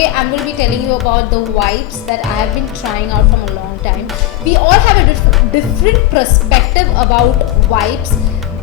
today I'm going to be telling you about the wipes that I have been trying out from a long time. We all have a different perspective about wipes.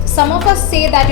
Some of us say that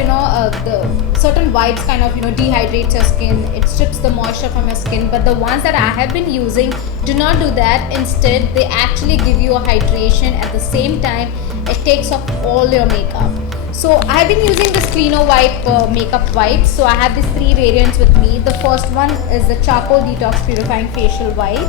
the certain wipes kind of dehydrates your skin, it strips the moisture from your skin, but the ones that I have been using do not do that. Instead, they actually give you a hydration. At the same time, it takes off all your makeup. So I have been using this Cleano Wipe makeup wipes. So I have these three variants with me. The first one is the charcoal detox purifying facial wipe.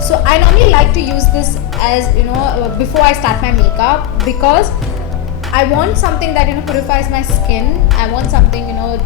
So I normally like to use this as before I start my makeup, because I want something that purifies my skin. I want something to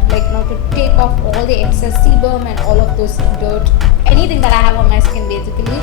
take off all the excess sebum and all of those dirt, anything that I have on my skin basically,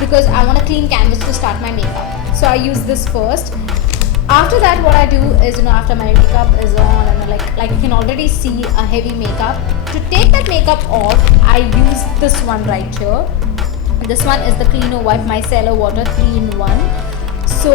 because I want a clean canvas to start my makeup. So I use this first. After that, what I do is after my makeup is on and like you can already see a heavy makeup, to take that makeup off, I use this one right here. This one is the Cleano Wipe Micellar Water 3-in-1. So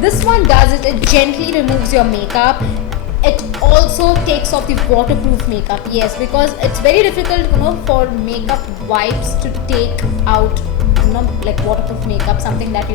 this one does it gently removes your makeup. It also takes off the waterproof makeup. Yes, because it's very difficult for makeup wipes to take out like waterproof makeup, something that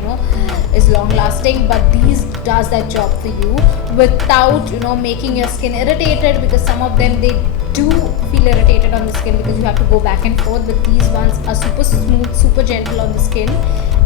is long lasting, but these does that job for you without making your skin irritated, because some of them they do feel irritated on the skin because you have to go back and forth. But these ones are super smooth, super gentle on the skin,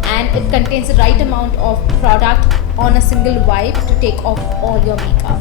and it contains the right amount of product on a single wipe to take off all your makeup.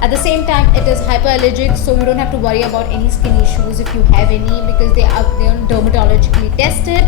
At the same time, it is hypoallergic, so you don't have to worry about any skin issues if you have any, because they are dermatologically tested,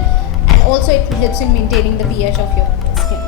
and also it helps in maintaining the pH of your skin.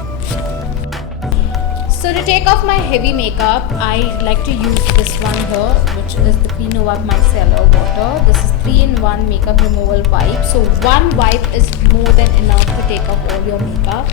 So to take off my heavy makeup, I like to use this one here, which is the Cleano Wipe Micellar Water. This is 3-in-1 makeup removal wipe. So one wipe is more than enough to take off all your makeup.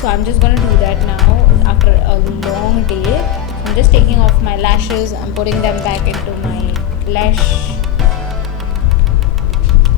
So I'm just going to do that now after a long day. I'm just taking off my lashes. I'm putting them back into my lash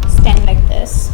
stand like this.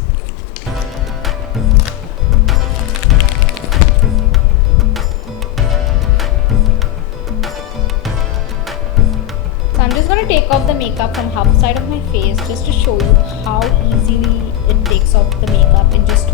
I'm just going to take off the makeup from half side of my face just to show you how easily it takes off the makeup in just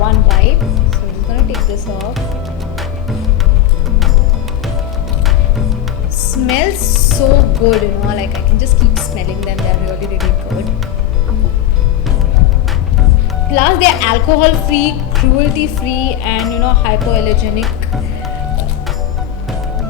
one wipe. So I'm just going to take this off. Smells so good, like I can just keep smelling them. They're really, really good. Plus they're alcohol free, cruelty free, and hypoallergenic.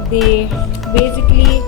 They basically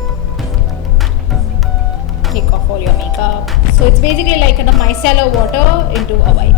take off all your makeup. So it's basically like the micellar water into a wipe.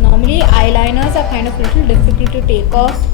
Normally eyeliners are kind of a little difficult to take off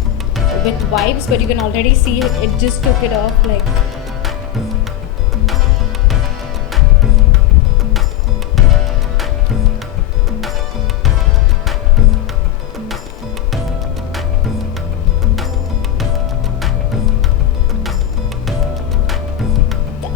with wipes, but you can already see it just took it off like.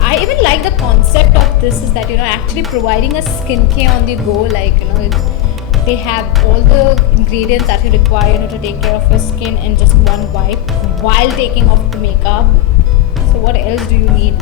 I even like the concept of this is that actually providing a skincare on the go, like they have all the ingredients that you require to take care of your skin in just one wipe while taking off the makeup. So what else do you need?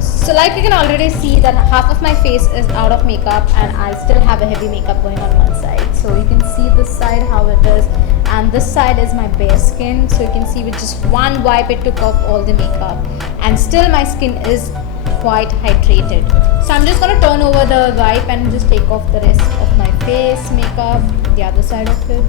So like you can already see that half of my face is out of makeup, and I still have a heavy makeup going on one side. So you can see this side how it is, and this side is my bare skin. So you can see with just one wipe it took off all the makeup, and still my skin is quite hydrated. So I'm just going to turn over the wipe and just take off the rest of my face makeup, the other side of it.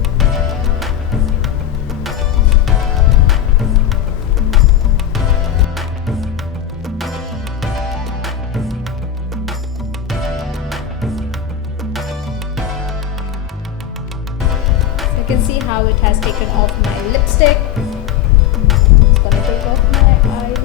So you can see how it has taken off my lipstick. It's going to take off my eyelid.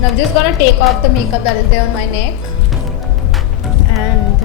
Now just gonna take off the makeup that is there on my neck, and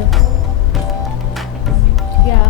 yeah,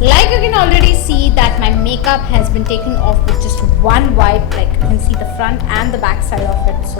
like you can already see that my makeup has been taken off with just one wipe. Like you can see the front and the back side of it. So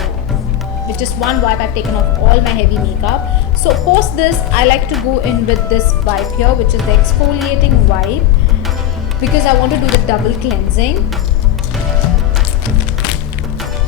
with just one wipe I've taken off all my heavy makeup. So post this, I like to go in with this wipe here, which is the exfoliating wipe, because I want to do the double cleansing.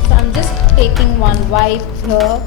So I'm just taking one wipe here.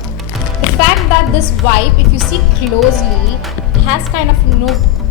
The fact that this wipe, if you see closely, has kind of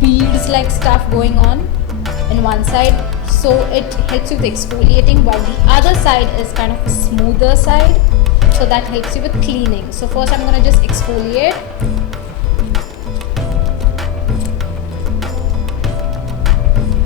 beads like stuff going on in one side, so it helps you with exfoliating, while the other side is kind of a smoother side, so that helps you with cleaning. So first I'm gonna just exfoliate.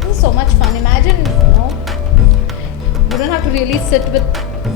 This is so much fun. Imagine, you don't have to really sit with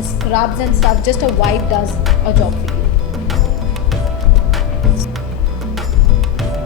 scrubs and stuff, just a wipe does a job for you.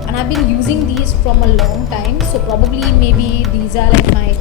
And I've been using these from a long time, so probably maybe these are like my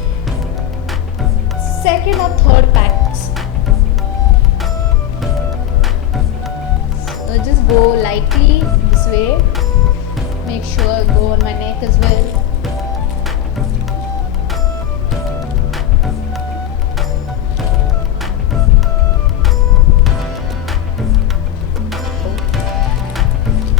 second or third packs. So just go lightly this way, make sure go on my neck as well.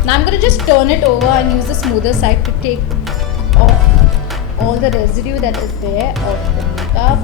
Now I'm going to just turn it over and use the smoother side to take off all the residue that is there of the makeup,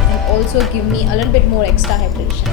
and also give me a little bit more extra hydration.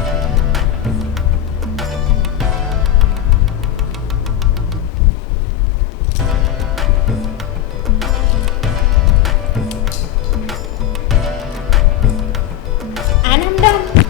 And I'm done.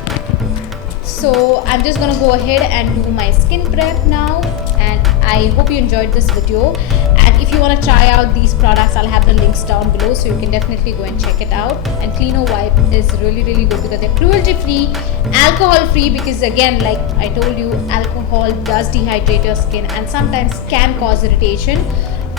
So I'm just gonna go ahead and do my skin prep now, and I hope you enjoyed this video. And if you want to try out these products, I'll have the links down below, so you can definitely go and check it out. And Cleano Wipe is really good because they're cruelty free, alcohol free, because again, like I told you, alcohol does dehydrate your skin and sometimes can cause irritation,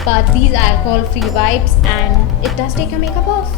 but these are alcohol free wipes and it does take your makeup off.